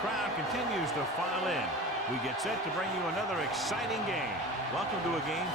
crowd continues to file in. We get set to bring you another exciting game. Welcome to a game.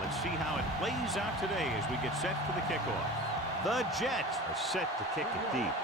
Let's see how it plays out today as we get set for the kickoff. The Jets are set to kick it deep.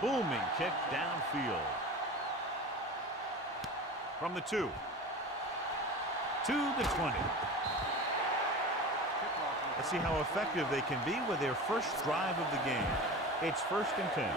Booming kick downfield. From the 2. To the 20. Let's see how effective they can be with their first drive of the game. It's 1st and 10.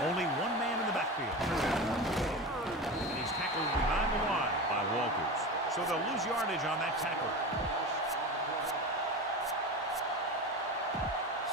Only one man in the backfield. And he's tackled behind the line by Walters. So they'll lose yardage on that tackle.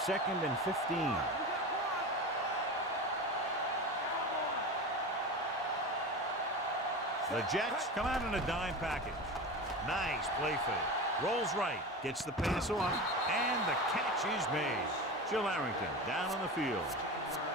2nd and 15. The Jets come out in a dime package. Nice play fake. Rolls right. Gets the pass off. And the catch is made. Jill Arrington down on the field.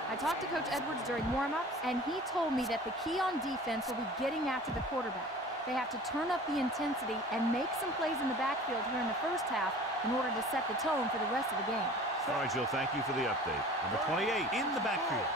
I talked to Coach Edwards during warm-ups, and he told me that the key on defense will be getting after the quarterback. They have to turn up the intensity and make some plays in the backfield here in the first half in order to set the tone for the rest of the game. All right, Jill, thank you for the update. Number 28 in the backfield.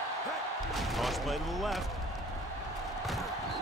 Toss play to the left.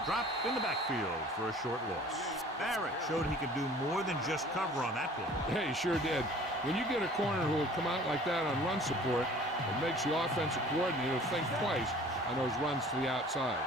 Drop in the backfield for a short loss. Barrett showed he could do more than just cover on that play. Yeah, he sure did. When you get a corner who will come out like that on run support, it makes the offensive coordinator think twice on those runs to the outside.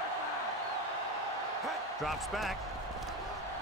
Drops back.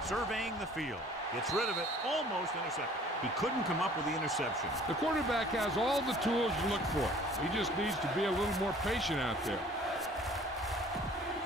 Surveying the field. Gets rid of it. Almost intercepted. He couldn't come up with the interception. The quarterback has all the tools to look for. He just needs to be a little more patient out there.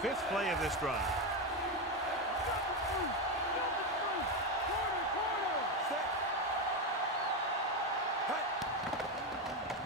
5th play of this drive.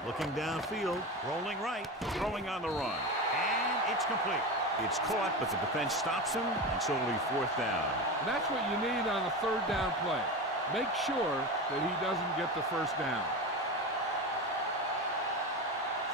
Looking downfield, rolling right, throwing on the run. And it's complete. It's caught, but the defense stops him, and so it'll be 4th down. And that's what you need on a 3rd down play. Make sure that he doesn't get the 1st down.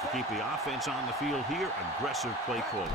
To keep the offense on the field here, aggressive play calling.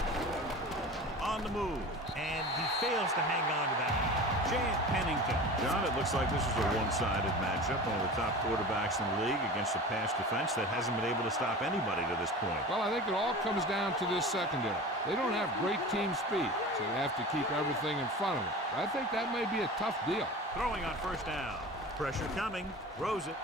On the move, and he fails to hang on to that. J.N. Pennington. John, it looks like this is a one-sided matchup. One of the top quarterbacks in the league against a pass defense that hasn't been able to stop anybody to this point. Well, I think it all comes down to this secondary. They don't have great team speed, so they have to keep everything in front of them. I think that may be a tough deal. Throwing on 1st down. Pressure coming. Throws it.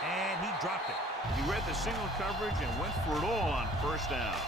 And he dropped it. He read the single coverage and went for it all on 1st down.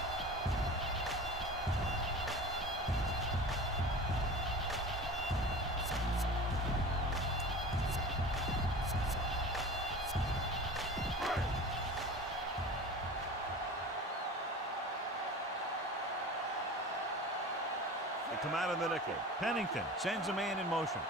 They come out of the nickel. Pennington sends a man in motion.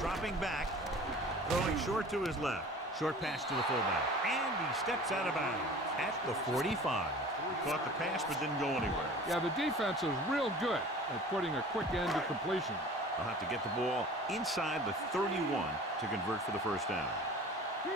Dropping back. Throwing short to his left. Short pass to the fullback. And he steps out of bounds at the 45. He caught the pass but didn't go anywhere. Yeah, the defense is real good at putting a quick end to completion. They'll have to get the ball inside the 31 to convert for the 1st down. The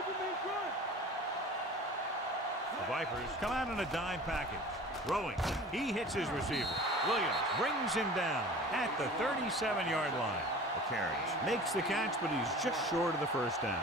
Vipers come out in a dime package. Throwing. He hits his receiver. Williams brings him down at the 37-yard line. The carries. Makes the catch, but he's just short of the 1st down.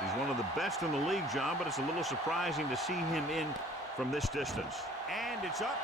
He's one of the best in the league, John, but it's a little surprising to see him in from this distance. And it's up.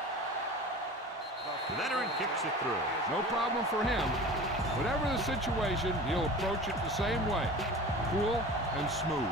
The veteran kicks it through. No problem for him. Whatever the situation, he'll approach it the same way. Cool and smooth.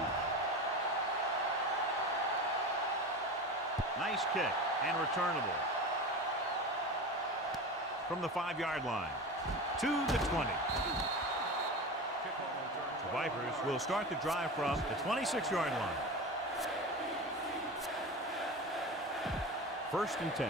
Nice kick and returnable. From the 5-yard line to the 20. The Vipers will start the drive from the 26-yard line. 1st and 10.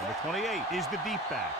Number 28 is the deep back.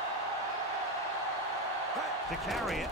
To carry it.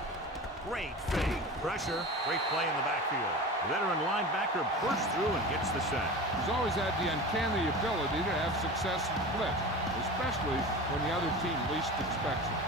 Great fake. Pressure. Great play in the backfield. The veteran linebacker bursts through and gets the sack. He's always had the uncanny ability to have success in blitz, especially when the other team least expects it.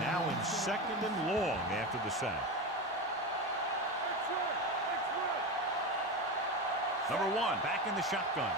Now in 2nd and long after the sack. Number 1 back in the shotgun.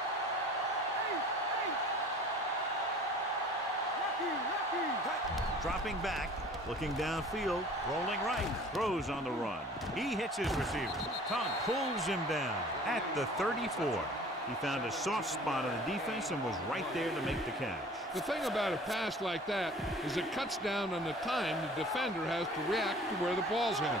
Dropping back, looking downfield, rolling right, throws on the run. He hits his receiver. Tongue pulls him down at the 34. He found a soft spot on the defense and was right there to make the catch. The thing about a pass like that is it cuts down on the time the defender has to react to where the ball's heading.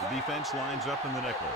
The defense lines up in the nickel.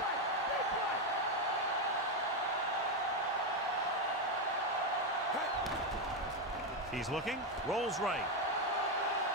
He's looking, rolls right.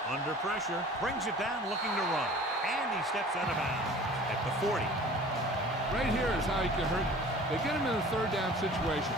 Under pressure, brings it down, looking to run. And he steps out of bounds at the 40. Right here is how he can hurt. They get him in a 3rd down situation.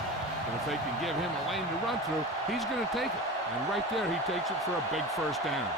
And if they can give him a lane to run through, he's going to take it. And right there, he takes it for a big 1st down.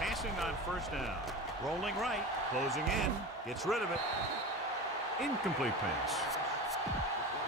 Passing on 1st down. Rolling right, closing in, gets rid of it. Incomplete pass.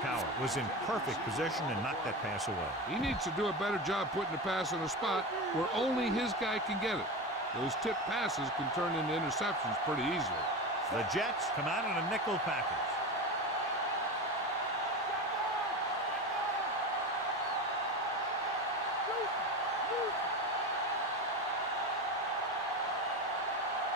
Coward was in perfect possession and knocked that pass away. He needs to do a better job putting the pass in a spot where only his guy can get it. Those tipped passes can turn into interceptions pretty easily. The Jets come out in a nickel package.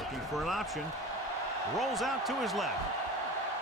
Looking for an option. Rolls out to his left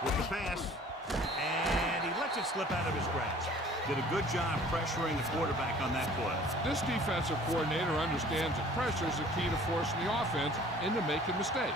with the pass, and he lets it slip out of his grasp. Did a good job pressuring the quarterback on that play. This defensive coordinator understands that pressure is the key to forcing the offense into making mistakes.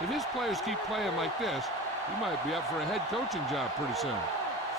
If his players keep playing like this, he might be up for a head coaching job pretty soon.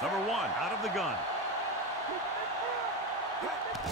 Number 1 out of the gun.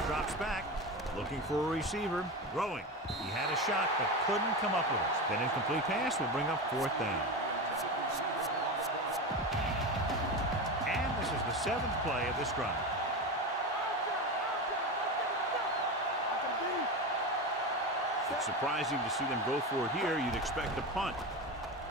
Drops back, looking for a receiver, throwing. He had a shot but couldn't come up with it. That incomplete pass will bring up 4th down. And this is the 7th play of this drive. It's surprising to see them go for it here. You'd expect a punt.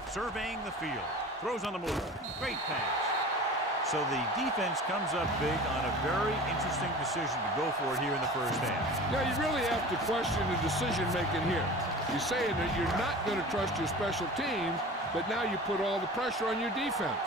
Surveying the field. Throws on the move. Great pass. So the defense comes up big on a very interesting decision to go for it here in the 1st half. Yeah, you really have to question the decision-making here. You're saying that you're not going to trust your special teams, but now you put all the pressure on your defense.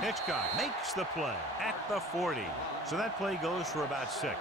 Hitchcock makes the play at the 40. So that play goes for about 6.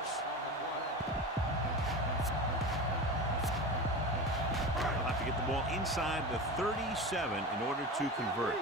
They'll have to get the ball inside the 37 in order to convert.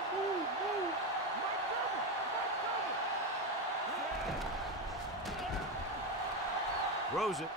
Throws it.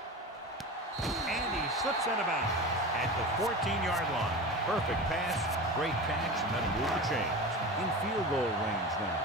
And he slips out of bounds at the 14-yard line. Perfect pass, great catch, and that'll move the chains. In field goal range now.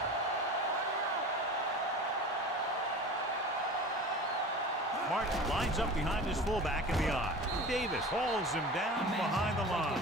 Martin lines up behind his fullback in the eye. Davis hauls him down behind the line.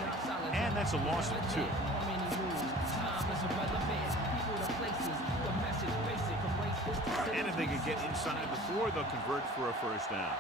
And that's a loss of 2. And if they can get inside the 4, they'll convert for a 1st down.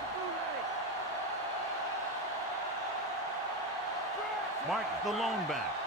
Martin, the lone back.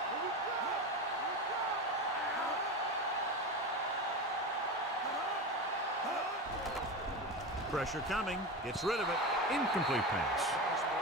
Pressure coming, gets rid of it, incomplete pass.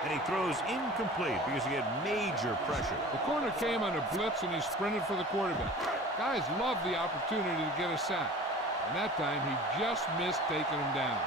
And he throws incomplete because he had major pressure. The corner came on a blitz and he sprinted for the quarterback. Guys love the opportunity to get a sack. And that time he just missed taking him down.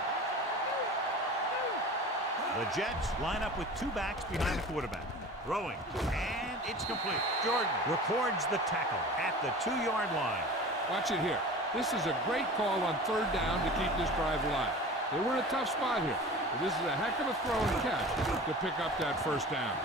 The Jets line up with 2 backs behind the quarterback. Throwing, and it's complete. Jordan records the tackle at the 2-yard line. Watch it here. This is a great call on 3rd down to keep this drive alive. They were in a tough spot here, but this is a heck of a throw and catch to pick up that 1st down.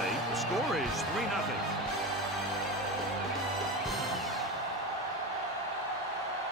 play. The score is 3-0.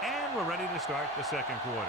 And we're ready to start the second quarter.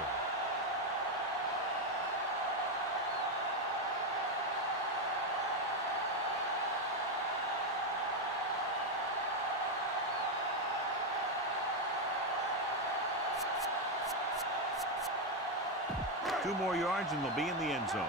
Two more yards and they'll be in the end zone.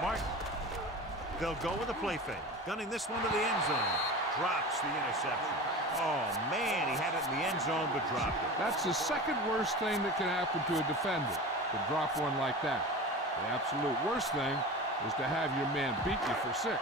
Martin. They'll go with a play fake. Gunning this one to the end zone. Drops the interception. Oh, man, he had it in the end zone but dropped it. That's the second worst thing that can happen to a defender, to drop one like that. The absolute worst thing is to have your man beat you for 6.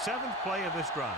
Seventh play of this drive.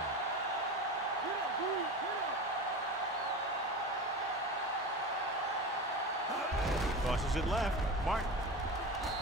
Tosses it left. Martin.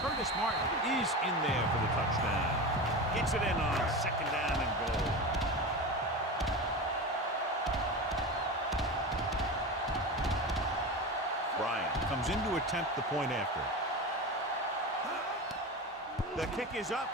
Curtis Martin is in there for the touchdown. Gets it in on second down and goal. Bryant comes in to attempt the point after. The kick is up.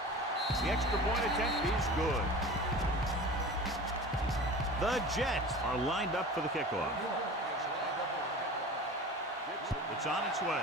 The extra point attempt is good. The Jets are lined up for the kickoff. It's on its way.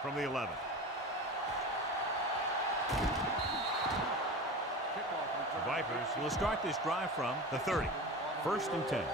From the 11. The Vipers will start this drive from the 30. 1st and 10.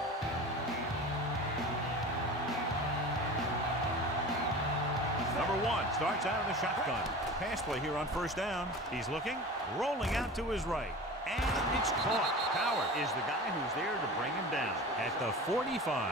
Number 1 starts out of the shotgun. Pass play here on 1st down. He's looking, rolling out to his right. And it's caught. Power is the guy who's there to bring him down at the 45.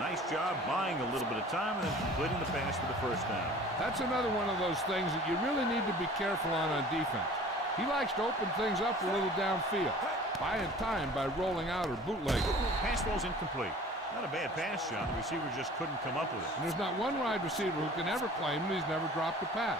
Nice job buying a little bit of time and then completing the pass for the 1st down. That's another one of those things that you really need to be careful on defense. He likes to open things up a little downfield, buying time by rolling out or bootlegging. Pass ball's incomplete. Not a bad pass, John. The receiver just couldn't come up with it. And there's not one wide receiver who can ever claim that he's never dropped a pass.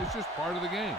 It's just part of the game.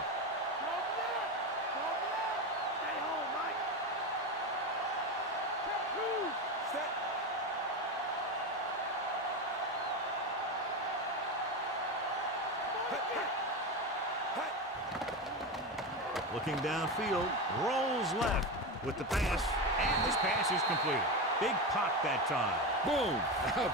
Looking downfield, rolls left with the pass, and this pass is completed. Big pop that time. Boom!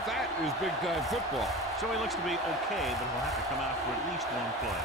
That is big-time football. So he looks to be okay, but he'll have to come out for at least one play.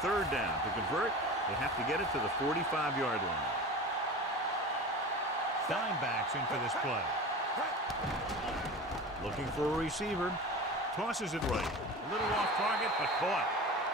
3rd down. To convert, they have to get it to the 45-yard line. Dime backs in for this play. Looking for a receiver. Tosses it right. A little off target, but caught.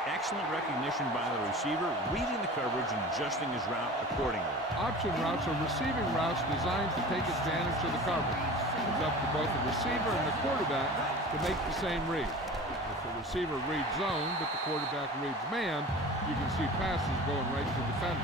Excellent recognition by the receiver, reading the coverage and adjusting his route accordingly. Option routes are receiving routes designed to take advantage of the coverage. It's up to both the receiver and the quarterback to make the same read. If the receiver reads zone, but the quarterback reads man, you can see passes going right to defenders.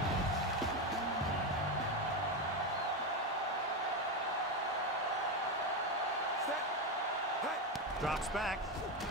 Drops back,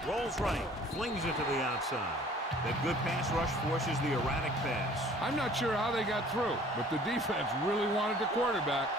rolls right, flings it to the outside. That good pass rush forces the erratic pass. I'm not sure how they got through, but the defense really wanted the quarterback.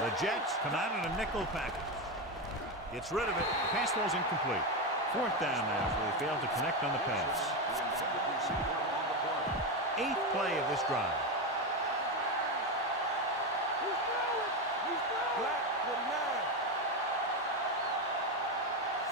The Jets come out in a nickel package. Gets rid of it. The pass ball's incomplete. 4th down now as they failed to connect on the pass. 8th play of this drive.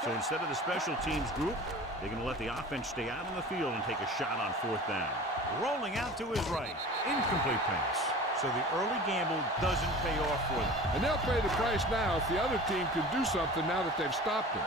So instead of the special teams group, they're going to let the offense stay out on the field and take a shot on 4th down. Rolling out to his right. Incomplete pass. So the early gamble doesn't pay off for them. And they'll pay the price now if the other team can do something now that they've stopped them.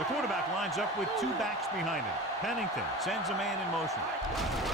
The quarterback lines up with 2 backs behind him. Pennington sends a man in motion.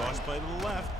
Toss play to the left.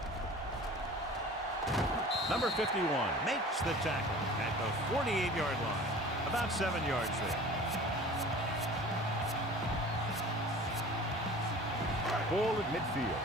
Number 51 makes the tackle at the 48-yard line. About 7 yards there. Ball at midfield.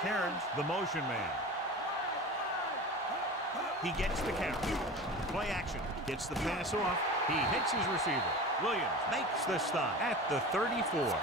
Cairns, the motion man. He gets the carry. Play action. Gets the pass off. He hits his receiver. Williams makes the stop at the 34.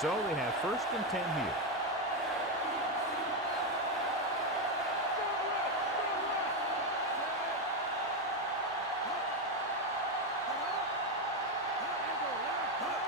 So they have 1st and 10 here.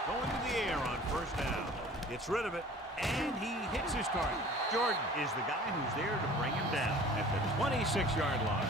Going to the air on 1st down. Gets rid of it, and he hits his target. Jordan is the guy who's there to bring him down at the 26-yard line.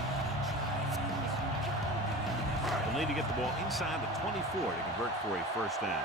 They'll need to get the ball inside the 24 to convert for a 1st down.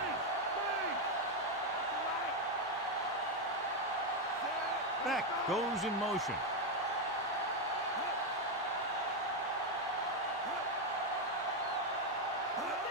Beck goes in motion.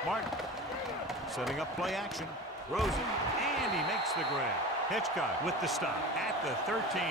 Martin setting up play action. Throws it, and he makes the grab. Hitchcock with the stop at the 13.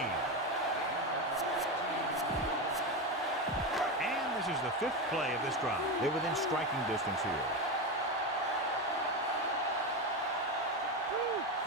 And this is the 5th play of this drive. They're within striking distance here.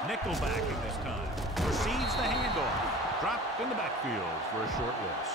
Nickelback in this time. Receives the handoff. Dropped in the backfield for a short loss.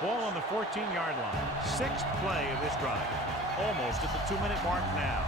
Ball on the 14-yard line. 6th play of this drive. Almost at the 2-minute mark now.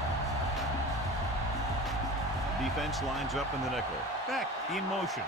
Defense lines up in the nickel. Beck in motion.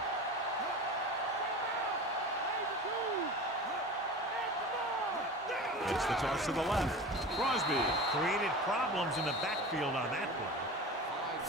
It's the toss to the left. Crosby created problems in the backfield on that play.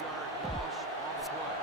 5-yard loss on the play.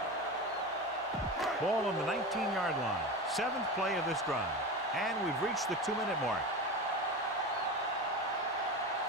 Ball on the 19-yard line. 7th play of this drive. And we've reached the 2-minute mark.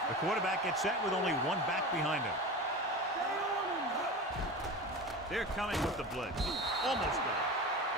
The quarterback gets set with only one back behind him. They're coming with the blitz. Almost done.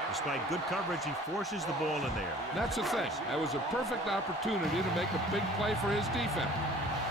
Despite good coverage, he forces the ball in there. That's the thing. That was a perfect opportunity to make a big play for his defense.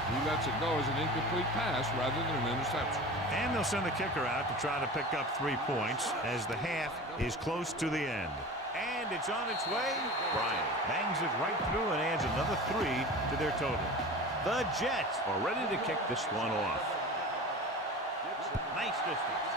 He lets it go as an incomplete pass rather than an interception. And they'll send the kicker out to try to pick up 3 points as the half is close to the end. And it's on its way. Bryant bangs it right through and adds another 3 to their total. The Jets are ready to kick this one off. Nice distance.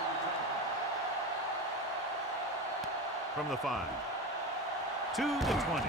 From the 5 to the 20.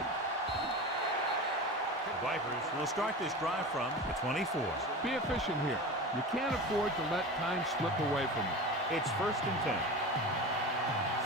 The Vipers will start this drive from the 24. Be efficient here. You can't afford to let time slip away from you. It's 1st and 10.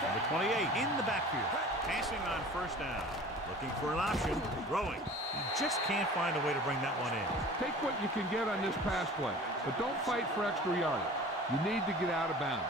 Number 28 in the backfield. Passing on 1st down. Looking for an option. Throwing. He just can't find a way to bring that one in. Take what you can get on this pass play, but don't fight for extra yardage. You need to get out of bounds.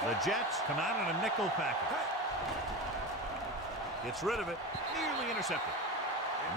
The Jets come out in a nickel package. Gets rid of it. Nearly intercepted.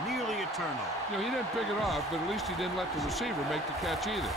Nearly a turnover. You know, he didn't pick it off, but at least he didn't let the receiver make the catch either.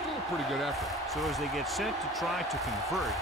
Still a pretty good effort. So as they get set to try to convert,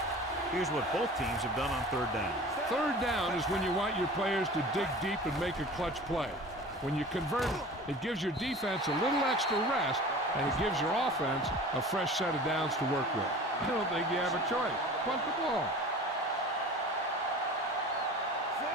here's what both teams have done on 3rd down. 3rd down is when you want your players to dig deep and make a clutch play. When you convert, it gives your defense a little extra rest, and it gives your offense a fresh set of downs to work with. I don't think you have a choice. Punt the ball.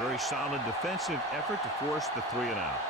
Very solid defensive effort to force the 3 and out.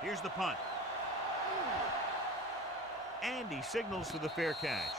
Here's the punt. And he signals for the fair catch.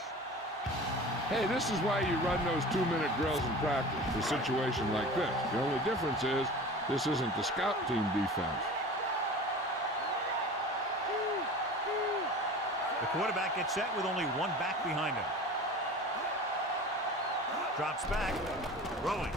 Hey, this is why you run those 2-minute drills in practice for a situation like this. The only difference is this isn't the scout team defense. The quarterback gets set with only one back behind him. Drops back, throwing,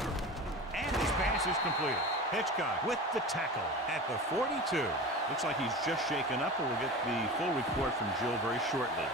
and his pass is completed. Hitchcock with the tackle at the 42. Looks like he's just shaken up, and we'll get the full report from Jill very shortly.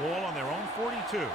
Ball on their own 42. The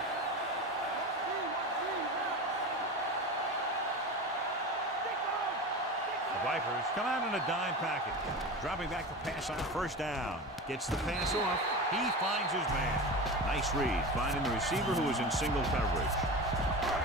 Vipers come out in a dime package. Dropping back the pass on 1st down. Gets the pass off. He finds his man. Nice read, finding the receiver who is in single coverage.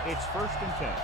It's 1st and 10.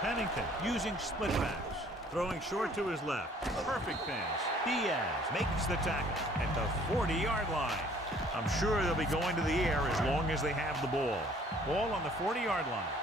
Pennington using split backs. Throwing short to his left. Perfect pass. Diaz makes the tackle at the 40-yard line. I'm sure they'll be going to the air as long as they have the ball. Ball on the 40-yard line.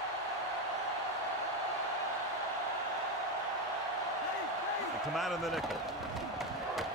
They come out in the nickel.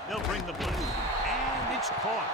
They'll bring the blitz. And it's caught.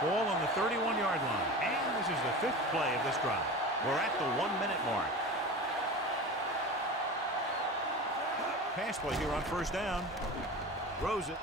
Ball on the 31-yard line. And this is the 5th play of this drive. We're at the 1-minute mark. pass play here on first down. Throws it.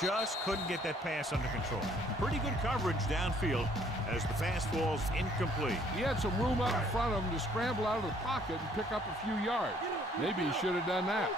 Just couldn't get that pass under control. Pretty good coverage downfield as the pass falls incomplete. He had some room up in front of him to scramble out of the pocket and pick up a few yards. Maybe he should have done that.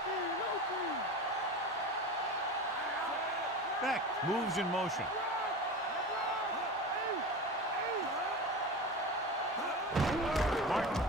Beck moves in motion. Martin.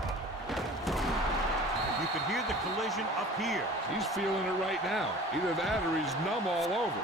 You could hear the collision up here. He's feeling it right now. Either that or he's numb all over.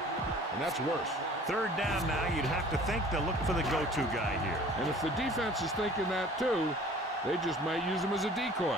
And that's worse. Third down now. You'd have to think they'll look for the go-to guy here. And if the defense is thinking that too, they just might use him as a decoy.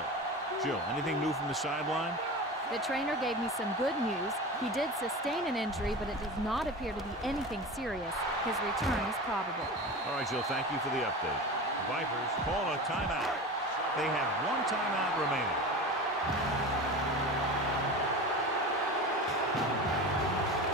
Jill, anything new from the sideline? The trainer gave me some good news. He did sustain an injury, but it does not appear to be anything serious. His return is probable. All right, Jill, thank you for the update. The Vipers call a timeout. They have one timeout remaining.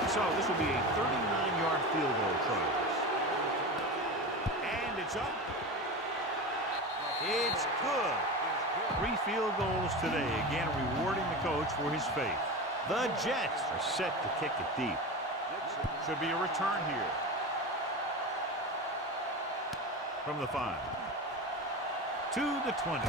So this will be a 39-yard field goal try. And it's up. It's good. 3 field goals today, again rewarding the coach for his faith. The Jets are set to kick it deep. Should be a return here. From the 5. To the 20.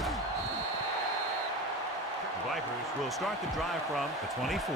The Vipers will start the drive from the 24.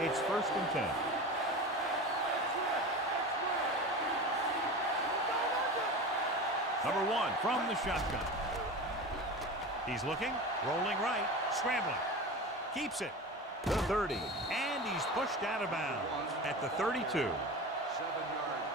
It's 1st and 10. Number 1 from the shotgun. He's looking, rolling right, scrambling. Keeps it. The 30. And he's pushed out of bounds at the 32. 7-yard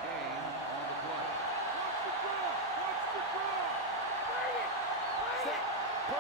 gain on the play.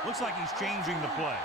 Looks like he's changing the play.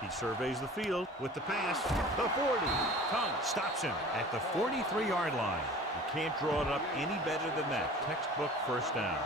He surveys the field with the pass. The 40. Tongue stops him at the 43-yard line. You can't draw it up any better than that. Textbook first down.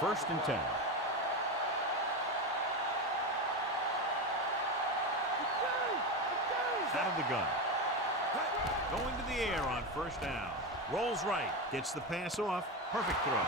1st and 10. Out of the gun. Going to the air on first down. Rolls right. Gets the pass off. Perfect throw.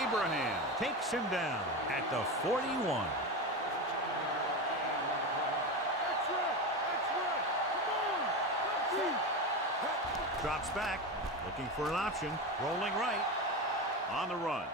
Abraham takes him down at the 41. Drops back. Looking for an option. Rolling right. On the run.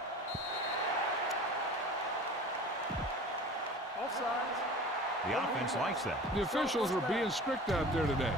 The offense likes that. The officials are being strict out there today.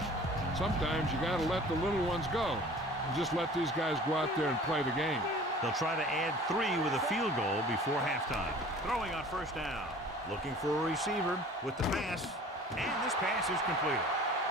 Sometimes you got to let the little ones go and just let these guys go out there and play the game. They'll try to add 3 with a field goal before halftime. Throwing on first down. Looking for a receiver with the pass. And this pass is completed.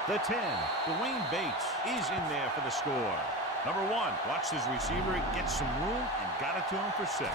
The 10, Dwayne Bates, is in there for the score. Number 1, watch his receiver get some room and got it to him for 6.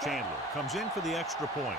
Chandler comes in for the extra point.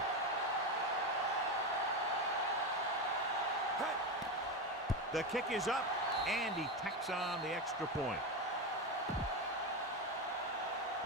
The kick is up, and he tacks on the extra point.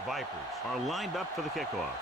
Vipers are lined up for the kickoff.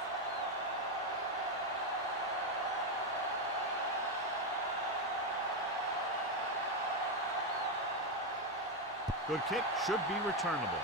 Good kick, should be returnable.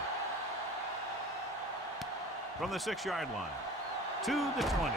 From the 6-yard line to the 20.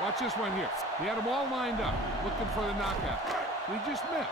Watch this one here. He had them all lined up, looking for the knockout. He just missed.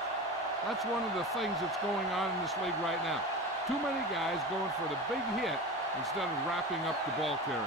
That's one of the things that's going on in this league right now. Too many guys going for the big hit instead of wrapping up the ball carrier.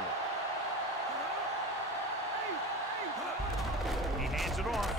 He hands it off.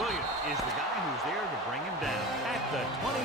Williams is the guy who's there to bring him down at the 29.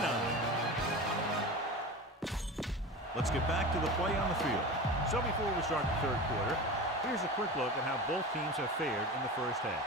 Let's get back to the play on the field. So before we start the 3rd quarter, here's a quick look at how both teams have fared in the first half.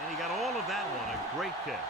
And he got all of that one, a great kick.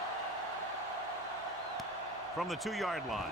From the 2-yard line,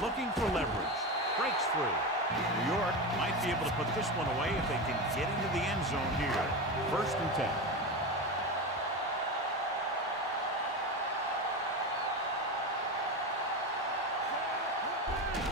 looking for leverage, breaks free. New York might be able to put this one away if they can get into the end zone here. 1st and 10.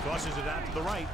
Tosses it out to the right.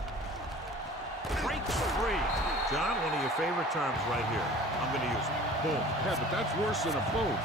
Breaks free. John, one of your favorite terms right here. I'm going to use it. Boom. Yeah, but that's worse than a boom.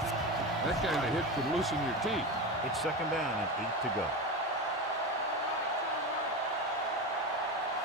That kind of hit could loosen your teeth. It's second down and 8 to go.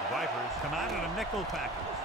The Vipers come out in a nickel package.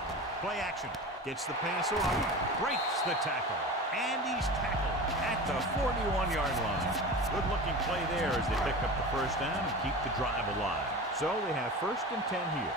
Play action. Gets the pass off. Breaks the tackle. And he's tackled at the 41-yard line. Good-looking play there as they pick up the first down and keep the drive alive. So they have first and 10 here.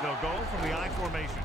They'll go from the I formation.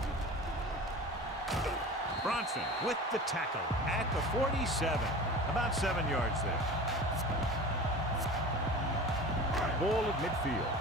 Bronson with the tackle at the 47. About 7 yards there. Ball at midfield.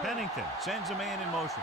Pennington sends a man in motion.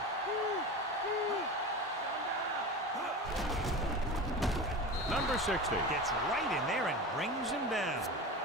Number 60 gets right in there and brings him down.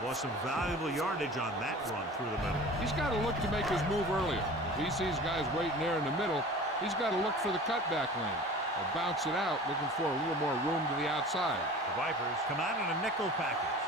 Lost some valuable yardage on that run through the middle. He's got to look to make his move earlier. If he sees guys waiting there in the middle, he's got to look for the cutback lane. Or bounce it out, looking for a little more room to the outside. The Vipers come out in a nickel package.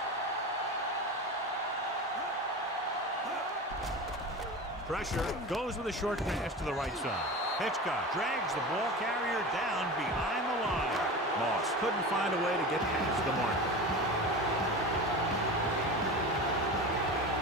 Pressure goes with a short pass to the right side. Hitchcock drags the ball carrier down behind the line. Moss couldn't find a way to get past the marker.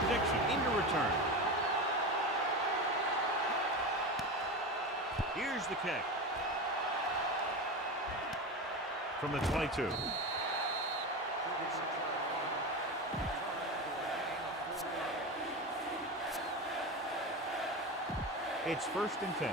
Dixon into return. Here's the kick. From the 22. It's first and 10.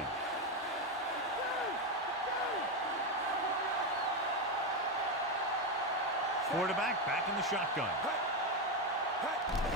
Quarterback back in the shotgun.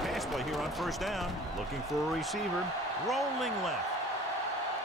Pass play here on first down. Looking for a receiver. Rolling left.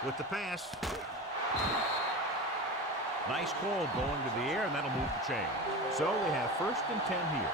With the pass. Nice call going to the air, and that'll move the chain. So we have first and 10 here.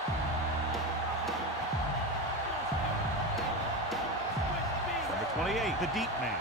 Number 28, the deep man.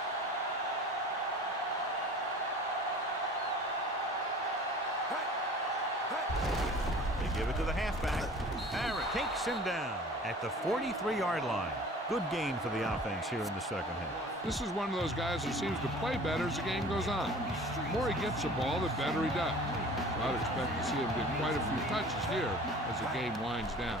They give it to the halfback. Barrett takes him down at the 43-yard line. Good gain for the offense here in the second half. This is one of those guys who seems to play better as the game goes on. The more he gets the ball, the better he does. So I'd expect to see him get quite a few touches here as the game winds down.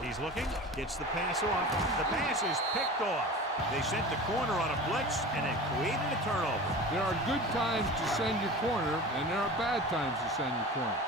He's looking, gets the pass off. The pass is picked off. They sent the corner on a blitz, and it created a turnover. There are good times to send your corner, and there are bad times to send your corner.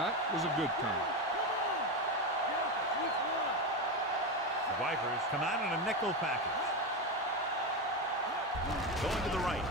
That was a good time. The Vipers come out in a nickel package. Going to the right.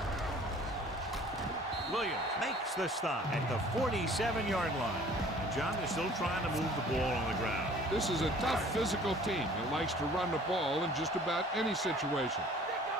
Williams makes the stop at the 47-yard line. And John is still trying to move the ball on the ground. This is a tough physical team that likes to run the ball in just about any situation.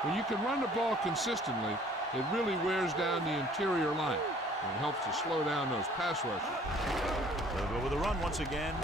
When you can run the ball consistently, it really wears down the interior line. And it helps to slow down those pass rushers. They'll go with a run once again.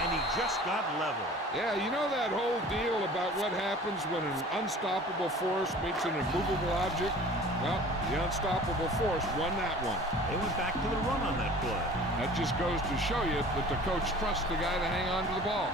And he just got level. Yeah, you know that whole deal about what happens when an unstoppable force meets an immovable object? Well, the unstoppable force won that one. They went back to the run on that play. That just goes to show you that the coach trusts the guy to hang on to the ball.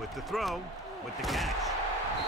With the throw, with the catch.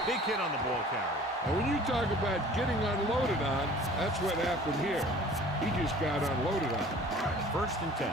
Big hit on the ball carrier. And when you talk about getting unloaded on, that's what happened here. He just got unloaded on. First and 10.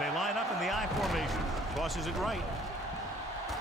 They line up in the I formation. Tosses it right.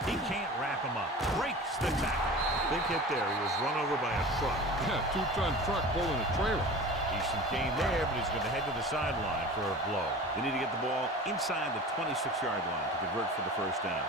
He can't wrap him up. Breaks the tackle. Big hit there. He was run over by a truck. Yeah, two-ton truck pulling a trailer. Decent gain there, but he's going to head to the sideline for a blow. They need to get the ball inside the 26-yard line to convert for the first down.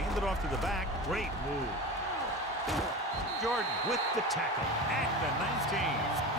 Hand it off to the back. Great move. Jordan with the tackle at the 19.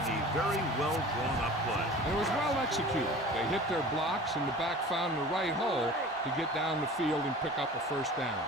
A very well drawn up play. And it was well executed. They hit their blocks and the back found the right hole to get down the field and pick up a first down.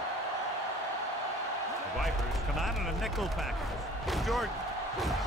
The Vipers come out in a nickel package. Jordan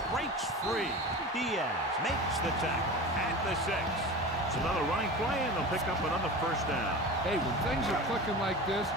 breaks free. Diaz makes the tackle at the 6. It's another running play, and they'll pick up another first down. Hey, when things are clicking like this,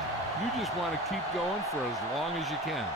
You just want to keep going for as long as you can.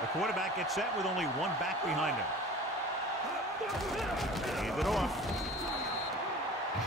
The quarterback gets set with only one back behind him. Hand it off.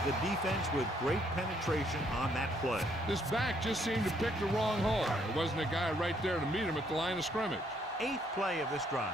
The defense with great penetration on that play. This back just seemed to pick the wrong hole. There wasn't a guy right there to meet him at the line of scrimmage. 8th play of this drive.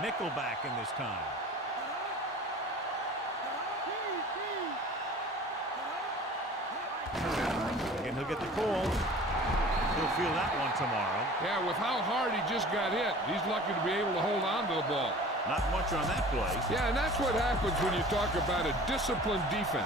Nickel back in this time. And he'll get the call. He'll feel that one tomorrow. Yeah, with how hard he just got hit, he's lucky to be able to hold on to the ball. Not much on that play. Yeah, and that's what happens when you talk about a disciplined defense.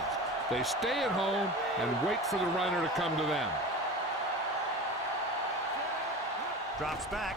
They stay at home and wait for the runner to come to them. Drops back.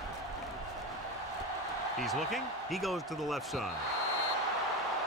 He's looking. He goes to the left side.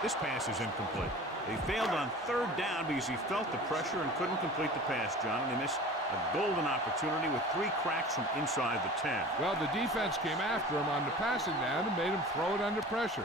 This pass is incomplete. They failed on 3rd down because he felt the pressure and couldn't complete the pass, John, and they missed a golden opportunity with 3 cracks from inside the 10. Well, the defense came after him on the passing down and made him throw it under pressure.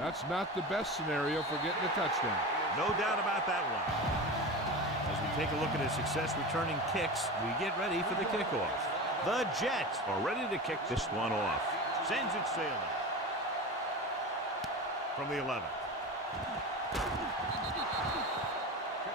That's not the best scenario for getting a touchdown. No doubt about that one. As we take a look at his success returning kicks, we get ready for the kickoff. The Jets are ready to kick this one off. Sends it sailing. From the 11.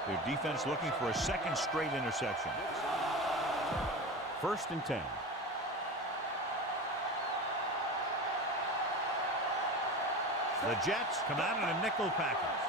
Their defense looking for a 2nd straight interception. 1st and 10. The Jets come out in a nickel package.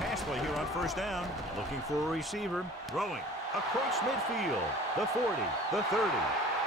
Pass play here on 1st down. Looking for a receiver. Throwing across midfield. The 40, the 30,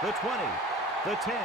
the 20, the 10.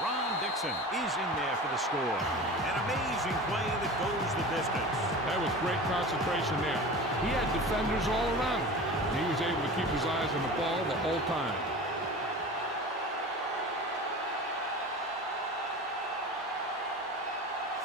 Ron Dixon is in there for the score. An amazing play that goes the distance. That was great concentration there. He had defenders all around him, and he was able to keep his eyes on the ball the whole time.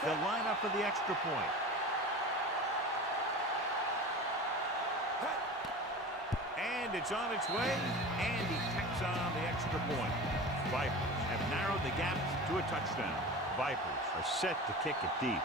They'll line up for the extra point. And it's on its way, and he tacks on the extra point. Vipers have narrowed the gap to a touchdown. Vipers are set to kick it deep.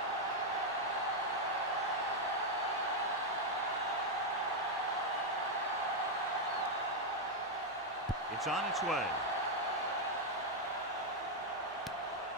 It's on its way.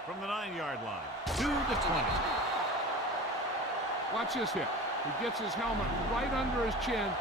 From the 9-yard line to the 20. Watch this hit. He gets his helmet right under his chin, and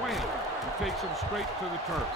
wham, he takes him straight to the turf.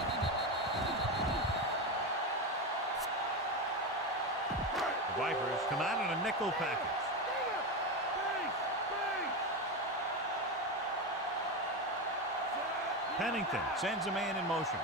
The Vipers come out in a nickel package. Pennington sends a man in motion.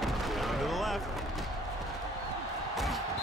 Down to the left.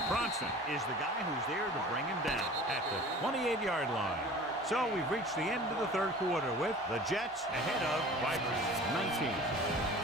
Bronson is the guy who's there to bring him down at the 28-yard line. So we've reached the end of the 3rd quarter with the Jets ahead of Vipers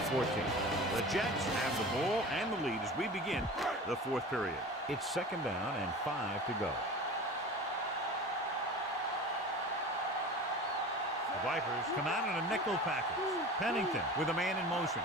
19-14. The Jets have the ball and the lead as we begin the 4th period. It's 2nd down and 5 to go. The Vipers come out in a nickel package. Pennington with a man in motion.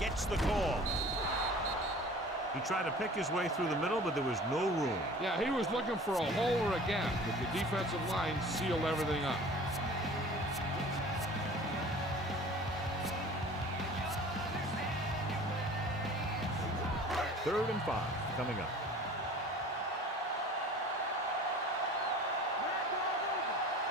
Gets the call. He tried to pick his way through the middle, but there was no room. Yeah, he was looking for a hole or a gap, but the defensive line sealed everything up. 3rd and 5 coming up.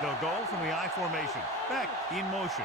They'll go from the I formation. Back in motion.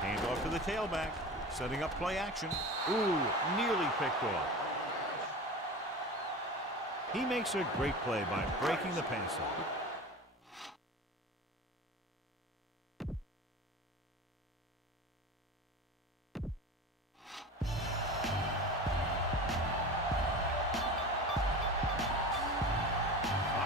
Hand off to the tailback. Setting up play action. Ooh, nearly picked off. He makes a great play by breaking the pass up.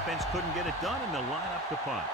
Offense couldn't get it done, and they'll line up to punt.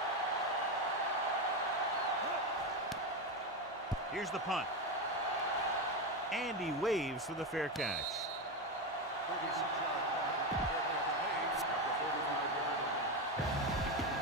Here's the punt. And he waves for the fair catch.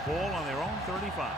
Ball on their own 35.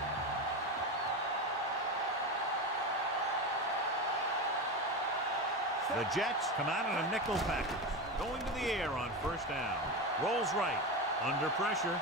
The Jets come out in a nickel package. Going to the air on first down. Rolls right. Under pressure.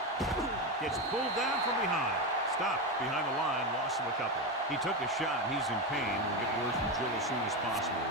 Gets pulled down from behind. Stopped behind the line. Loss of a couple. He took a shot. He's in pain. We'll get word from Jill as soon as possible.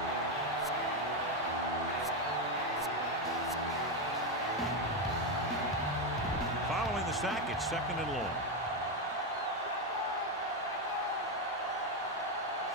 Following the sack, it's 2nd and long.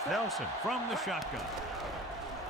Nelson from the shotgun.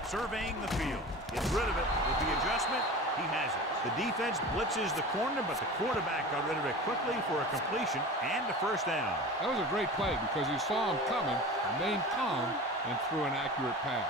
Surveying the field. Gets rid of it with the adjustment. He has it. The defense blitzes the corner, but the quarterback got rid of it quickly for a completion and a first down. That was a great play because he saw him coming, remained calm, and threw an accurate pass.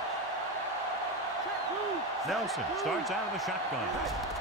Nelson starts out of the shotgun.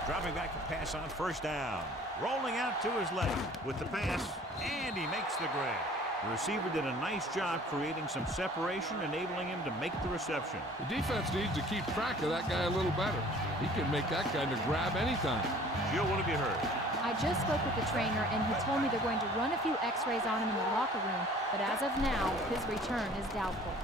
Dropping back to pass on first down. Rolling out to his left with the pass, and he makes the grab. The receiver did a nice job creating some separation, enabling him to make the reception. The defense needs to keep track of that guy a little better. He can make that kind of grab anytime. Jill, what have you heard? I just spoke with the trainer, and he told me they're going to run a few x-rays on him in the locker room, but as of now, his return is doubtful.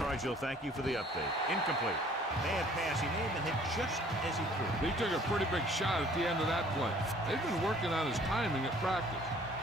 All right, Jill, thank you for the update. Incomplete. Bad pass. He may have been hit just as he threw. He took a pretty big shot at the end of that play. They've been working on his timing at practice.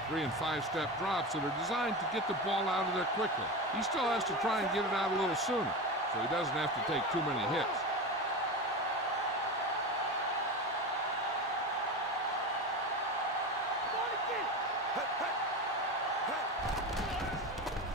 3- and 5-step drops that are designed to get the ball out of there quickly. He still has to try and get it out a little sooner, so he doesn't have to take too many hits.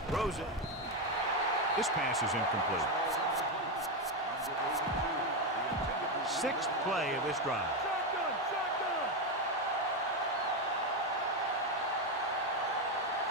Throws it. This pass is incomplete. 6th play of this drive.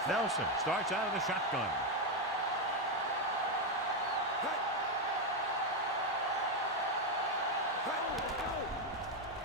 Nelson starts out of the shotgun.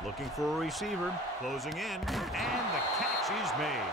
Looking for a receiver. Closing in. And the catch is made.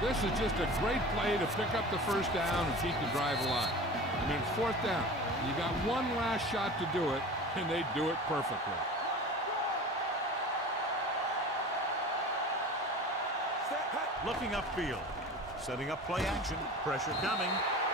This is just a great play to pick up the first down and keep the drive alive. I mean, 4th down. You got one last shot to do it, and they do it perfectly. Looking upfield. Setting up play action. Pressure coming.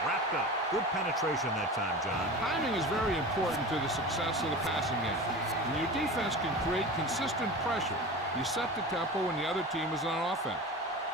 Wrapped up. Good penetration that time, John. Timing is very important to the success of the passing game. When your defense can create consistent pressure, you set the tempo when the other team is on offense.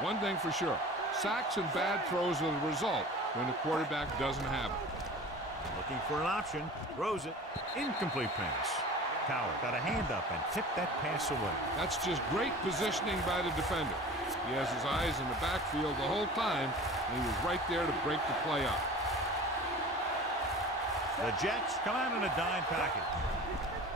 One thing for sure, sacks and bad throws are the result when the quarterback doesn't have it. Looking for an option. Throws it. Incomplete pass. Coward got a hand up and tipped that pass away. That's just great positioning by the defender. He has his eyes in the backfield the whole time, and he was right there to break the play up. The Jets come out in a dime package.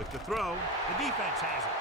With the throw, the defense has it.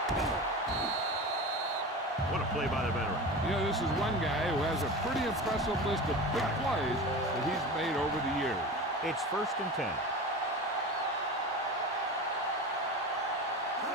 What a play by the veteran. You know, this is one guy who has a pretty impressive list of big plays that he's made over the years. It's 1st and 10.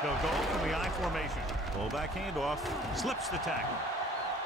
They'll go from the I formation. Fullback handoff. Slips the tackle.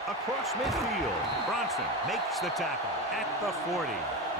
Across midfield. Bronson makes the tackle at the 40.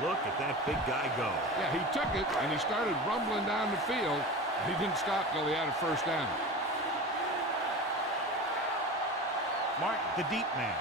Look at that big guy go. Yeah, he took it, and he started rumbling down the field. He didn't stop till he had a first down. Martin, the deep man.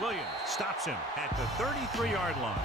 Williams stops him at the 33-yard line.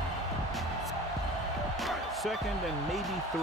2nd and maybe 3.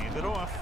Hand it off.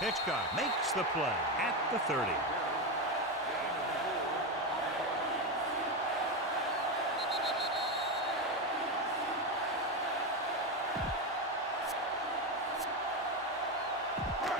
Hitchcock makes the play at the 30.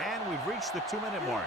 And we've reached the 2-minute mark.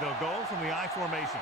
They'll go from the I formation.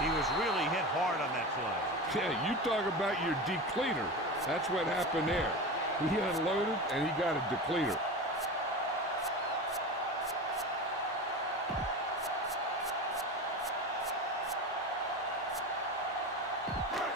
He was really hit hard on that play. Yeah, you talk about your depleter. That's what happened there. He unloaded, and he got a depleter.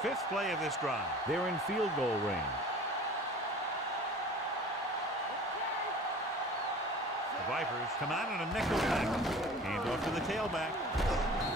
5th play of this drive. They're in field goal range. The Vipers come out in a nickel package. Handoff to the tailback.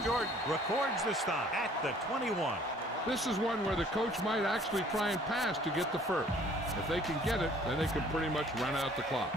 Jordan records the stop at the 21. This is one where the coach might actually try and pass to get the first. If they can get it, then they can pretty much run out the clock.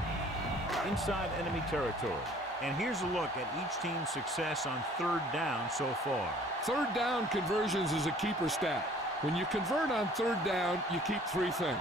Inside enemy territory. And here's a look at each team's success on third down so far. Third down conversions is a keeper stat. When you convert on third down, you keep three things.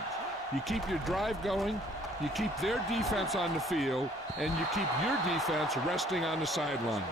You keep your drive going, you keep their defense on the field, and you keep your defense resting on the sideline.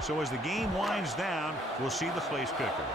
So as the game winds down, we'll see the place kicker.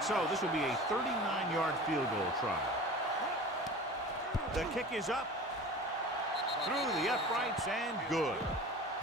So this will be a 39-yard field goal try. The kick is up, through the uprights, and good.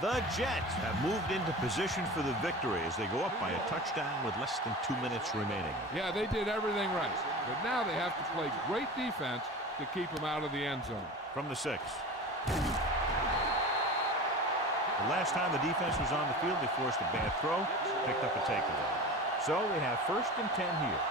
The Jets have moved into position for the victory as they go up by a touchdown with less than 2 minutes remaining. Yeah, they did everything right. But now they have to play great defense to keep them out of the end zone. From the 6. The last time the defense was on the field, they forced a bad throw, picked up a takeaway. So they have 1st and 10 here.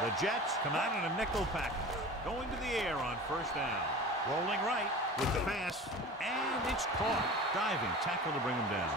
The Jets come out in a nickel package, going to the air on 1st down. Rolling right with the pass, and it's caught. Diving tackle to bring him down.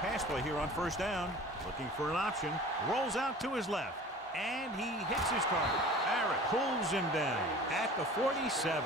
Pass play here on 1st down. Looking for an option. Rolls out to his left, and he hits his target. Barrett pulls him down at the 47.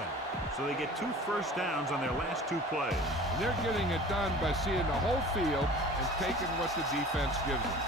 So they get 2 first downs on their last 2 plays. And they're getting it done by seeing the whole field and taking what the defense gives them.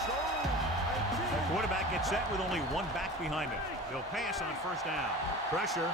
The quarterback gets set with only 1 back behind him. He'll pass on 1st down. Pressure.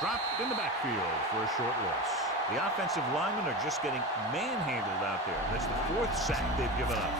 Dropped in the backfield for a short loss. The offensive linemen are just getting manhandled out there. That's the 4th sack they've given up.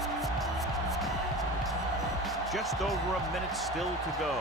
Just over a minute still to go.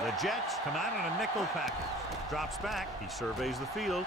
The Jets come out in a nickel package. Drops back. He surveys the field.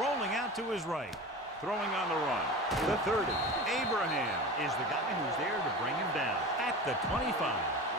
Rolling out to his right. Throwing on the run. The 30. Abraham is the guy who's there to bring him down at the 25.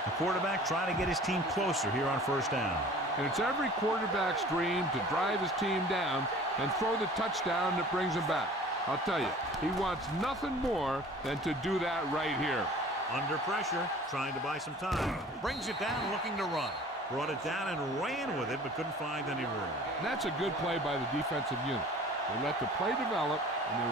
The quarterback trying to get his team closer here on 1st down. And it's every quarterback's dream to drive his team down and throw the touchdown that brings him back. I'll tell you, he wants nothing more than to do that right here. Under pressure, trying to buy some time. Brings it down, looking to run. Brought it down and ran with it, but couldn't find any room. And that's a good play by the defensive unit. They let the play develop, and they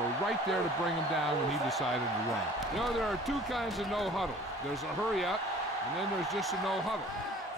were right there to bring him down when he decided to run. You know, there are 2 kinds of no huddle. There's a hurry up, and then there's just a no huddle.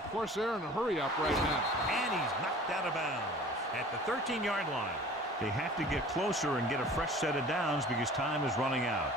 Of course, they're in a hurry up right now. And he's knocked out of bounds at the 13-yard line. They have to get closer and get a fresh set of downs because time is running out.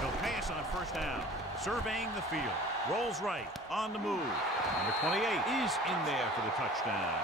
He'll pass on 1st down. Surveying the field. Rolls right. On the move. Number 28 is in there for the touchdown.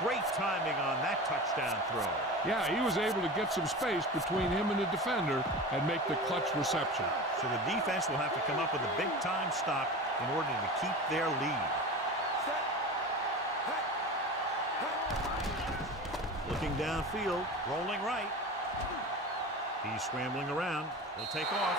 Great timing on that touchdown throw. Yeah, he was able to get some space between him and the defender and make the clutch reception. So the defense will have to come up with a big-time stop in order to keep their lead. Looking downfield, rolling right. He's scrambling around. He'll take off.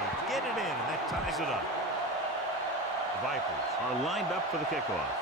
He'll get it in, and that ties it up. The Vipers are lined up for the kickoff.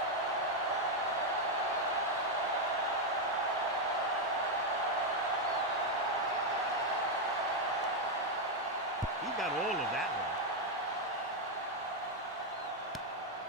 He got all of that one.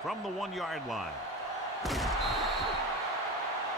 From the 1-yard line.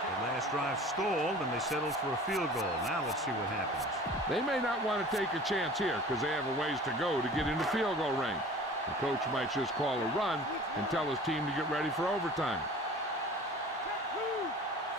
The last drive stalled, and they settled for a field goal. Now let's see what happens. They may not want to take a chance here because they have a ways to go to get into field goal range. The coach might just call a run and tell his team to get ready for overtime.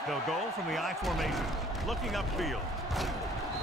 They'll go from the I formation, looking upfield.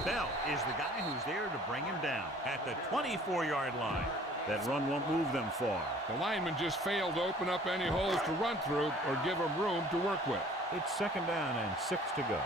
Bell is the guy who's there to bring him down at the 24-yard line. That run won't move them far. The lineman just failed to open up any holes to run through or give him room to work with. It's 2nd down and 6 to go.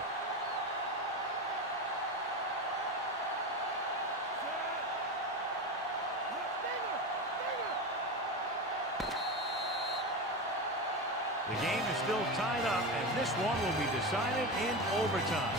The game is still tied up, and this one will be decided in overtime.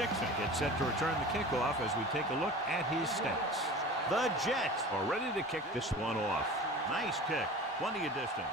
Dixon gets set to return the kickoff as we take a look at his stats. The Jets are ready to kick this one off. Nice kick. Plenty of distance.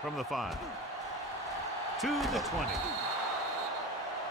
From the 5. To the 20.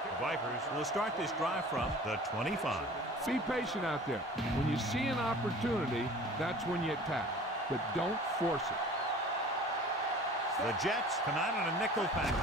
The Vipers will start this drive from the 25. Be patient out there. When you see an opportunity, that's when you attack. But don't force it. The Jets come out on a nickel package.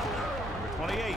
Number 28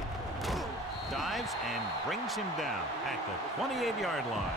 dives and brings him down at the 28-yard line.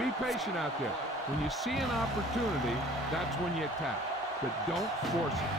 Be patient out there. When you see an opportunity, that's when you attack. But don't force it.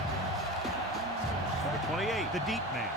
Number 28, the deep man.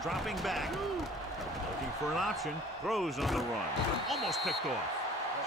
Dropping back. Looking for an option. Throws on the run. Almost picked off.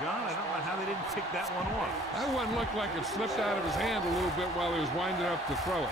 John, I don't know how they didn't pick that one off. That one looked like it slipped out of his hand a little bit while he was winding up to throw it.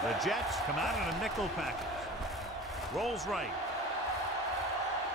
The Jets come out in a nickel package. Rolls right.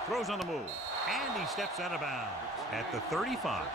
Throws on the move. And he steps out of bounds at the 35.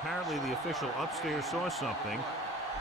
Apparently the official upstairs saw something,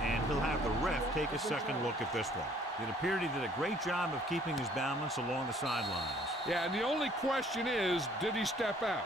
and he'll have the ref take a second look at this one. It appeared he did a great job of keeping his balance along the sidelines. Yeah, and the only question is, did he step out?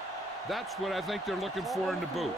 That's what I think they're looking for in the booth.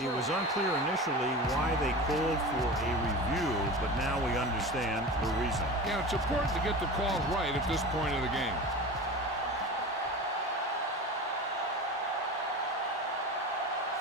It was unclear initially why they called for a review, but now we understand the reason. Yeah, it's important to get the calls right at this point of the game.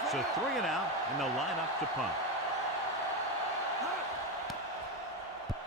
So 3 and out, and they'll line up to punt.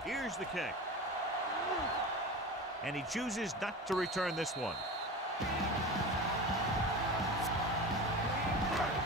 Here's the kick. And he chooses not to return this one.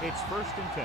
It's 1st and 10.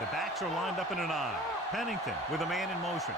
The backs are lined up in an I. Pennington with a man in motion.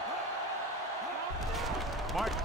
Martin.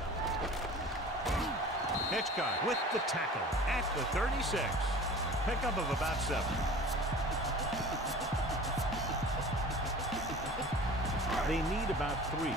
Hitchcock with the tackle at the 36. Pickup of about 7. They need about 3.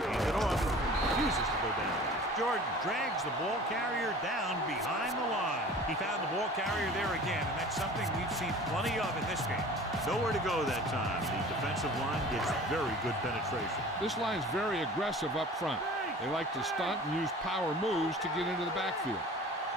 Hands it off. Refuses to go down. Jordan drags the ball carrier down behind the line. He found the ball carrier there again, and that's something we've seen plenty of in this game. Nowhere to go that time. The defensive line gets very good penetration. This line's very aggressive up front. They like to stunt and use power moves to get into the backfield.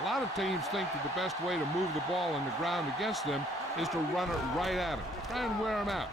A lot of teams think that the best way to move the ball on the ground against them is to run it right at them. Try and wear them out.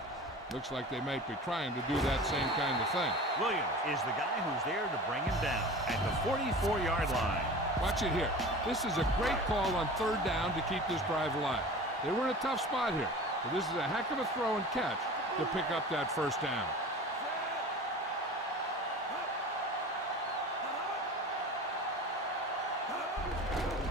Looks like they might be trying to do that same kind of thing. Williams is the guy who's there to bring him down at the 44-yard line. Watch it here. This is a great call on 3rd down to keep this drive alive. They were in a tough spot here, but this is a heck of a throw and catch to pick up that 1st down.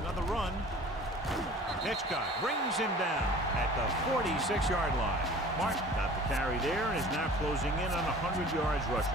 Another run. Hitchcock brings him down at the 46-yard line. Martin got the carry there and is now closing in on 100 yards rushing.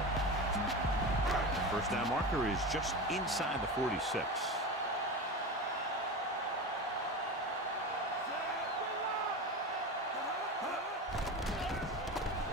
First down marker is just inside the 46.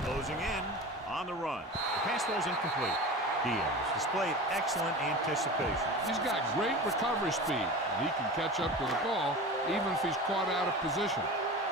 Closing in on the run. The pass falls incomplete. Diaz displayed excellent anticipation. He's got great recovery speed, and he can catch up to the ball even if he's caught out of position.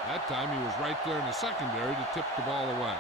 That time he was right there in the secondary to tip the ball away.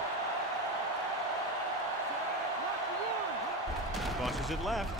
Tosses it left.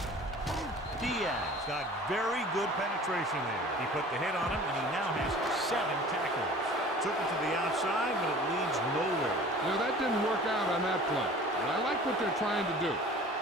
Diaz got very good penetration there. He put the hit on him, and he now has 7 tackles. Took it to the outside, but it leads nowhere. You know, that didn't work out on that play. But I like what they're trying to do.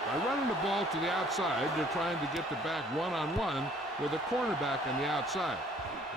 By running the ball to the outside, they're trying to get the back one-on-one with a cornerback on the outside.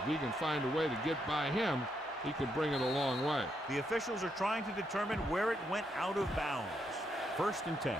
If he can find a way to get by him, he can bring it a long way. The officials are trying to determine where it went out of bounds. 1st and 10.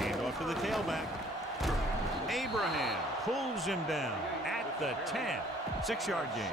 Hand off to the tailback. Abraham pulls him down at the 10. 6-yard gain.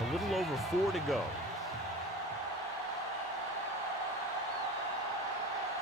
A little over 4 to go.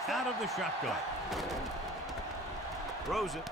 Out of the shotgun. Throws it.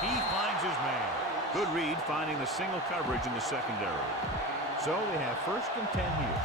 He finds his man. Good read, finding the single coverage in the secondary. So they have 1st and 10 here.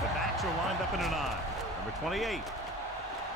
The backs are lined up in an I. Number 28.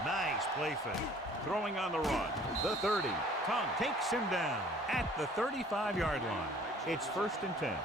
Nice play fake. Throwing on the run. The 30. Tongue takes him down at the 35-yard line. It's 1st and 10.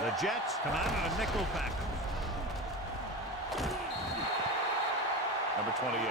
The Jets come out in a nickel package. Number 28.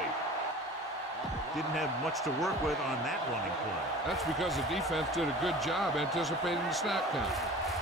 Didn't have much to work with on that running play. That's because the defense did a good job anticipating the snap count.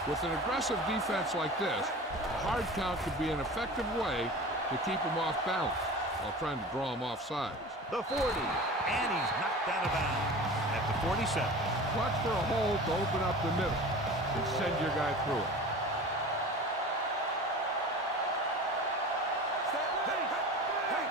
With an aggressive defense like this, a hard count could be an effective way to keep him off balance while trying to draw him off sides. The 40, and he's knocked out of bounds at the 47. Watch for a hole to open up the middle and send your guy through it.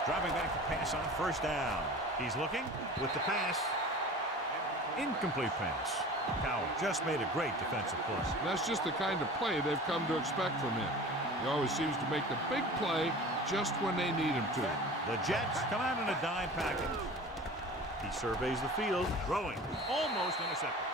Dropping back to pass on 1st down. He's looking with the pass. Incomplete pass. Cowell just made a great defensive play. That's just the kind of play they've come to expect from him. He always seems to make the big play just when they need him to. The Jets come out in a dime package. He surveys the field, throwing, almost intercepted.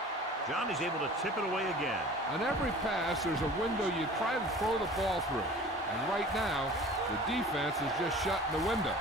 John is able to tip it away again. On every pass, there's a window you try to throw the ball through. And right now, the defense is just shutting the window.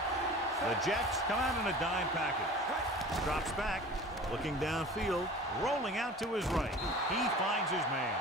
The Jets come out in a dime package. Drops back, looking downfield, rolling out to his right. He finds his man.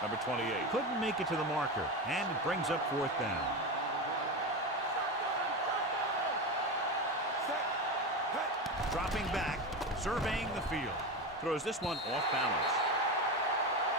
Number 28 couldn't make it to the marker, and it brings up 4th down. Dropping back, surveying the field. Throws this one off balance.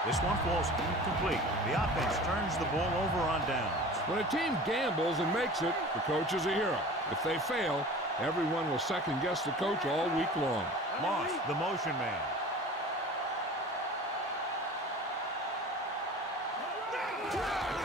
This one falls incomplete. The offense turns the ball over on downs. When a team gambles and makes it, the coach is a hero. If they fail, everyone will second-guess the coach all week long. Moss, the motion man.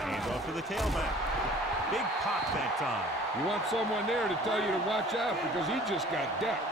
Hands off to the tailback. Big pop that time. You want someone there to tell you to watch out because he just got decked.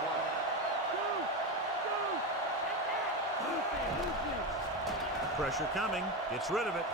Pressure coming, gets rid of it,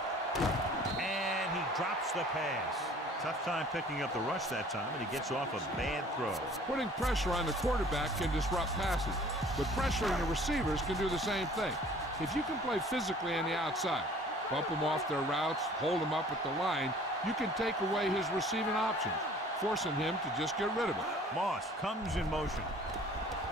and he drops the pass. Tough time picking up the rush that time, and he gets off a bad throw. Putting pressure on the quarterback can disrupt passes, but pressuring the receivers can do the same thing. If you can play physically on the outside, bump them off their routes, hold them up at the line, you can take away his receiving options, forcing him to just get rid of it. Moss comes in motion,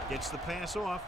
gets the pass off.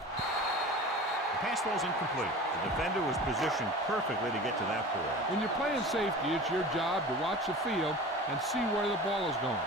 The pass falls incomplete. The defender was positioned perfectly to get to that ball. When you're playing safety, it's your job to watch the field and see where the ball is going.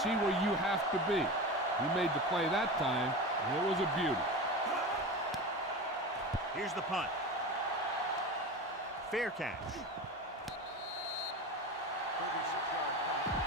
See where you have to be. He made the play that time, and it was a beauty. Here's the punt. Fair catch.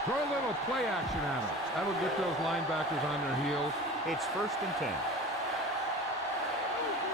Throw a little play action at him. That'll get those linebackers on their heels. It's 1st and 10.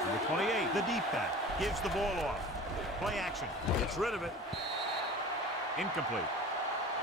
Number 28, the deep back, gives the ball off. Play action, gets rid of it. Incomplete.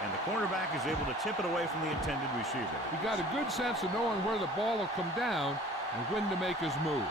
And the cornerback is able to tip it away from the intended receiver. He got a good sense of knowing where the ball will come down and when to make his move.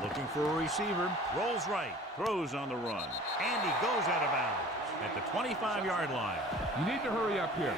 Looking for a receiver, rolls right, throws on the run, and he goes out of bounds at the 25-yard line. You need to hurry up here.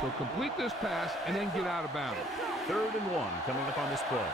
So complete this pass and then get out of bounds. 3rd and 1 coming up on this play.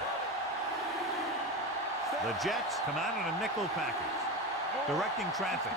The Jets come out in a nickel package, directing traffic.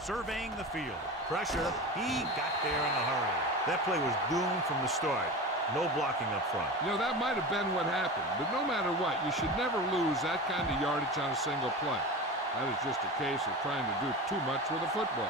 Surveying the field. Pressure. He got there in a hurry. That play was doomed from the start. No blocking up front. You know, that might have been what happened. But no matter what, you should never lose that kind of yardage on a single play. That is just a case of trying to do too much with a football.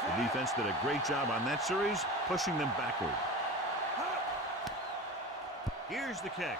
The defense did a great job on that series, pushing them backward. Here's the kick.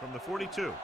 From the 42.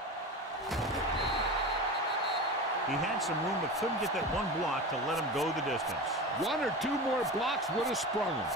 He had some room but couldn't get that one block to let him go the distance. 1 or 2 more blocks would have sprung him.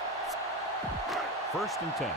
1st and 10.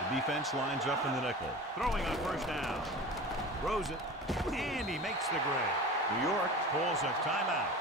The defense lines up in the nickel. Throwing on 1st down. Throws it, and he makes the grade. New York calls a timeout.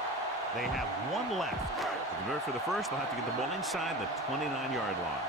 They have 1 left. To convert for the first, they'll have to get the ball inside the 29-yard line.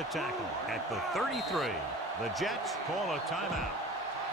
the tackle at the 33. The Jets call a timeout.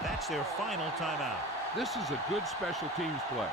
That's their final timeout. This is a good special teams play.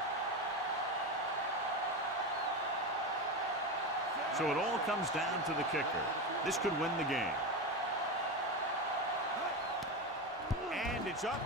So it all comes down to the kicker. This could win the game. And it's up.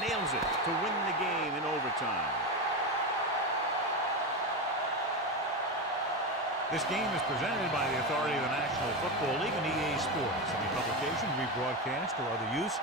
Nails it to win the game in overtime. This game is presented by the authority of the National Football League and EA Sports. Any publication, rebroadcast, or other use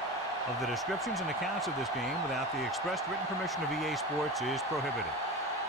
of the descriptions and accounts of this game without the expressed written permission of EA Sports is prohibited.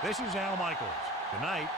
This is Al Michaels. Good night.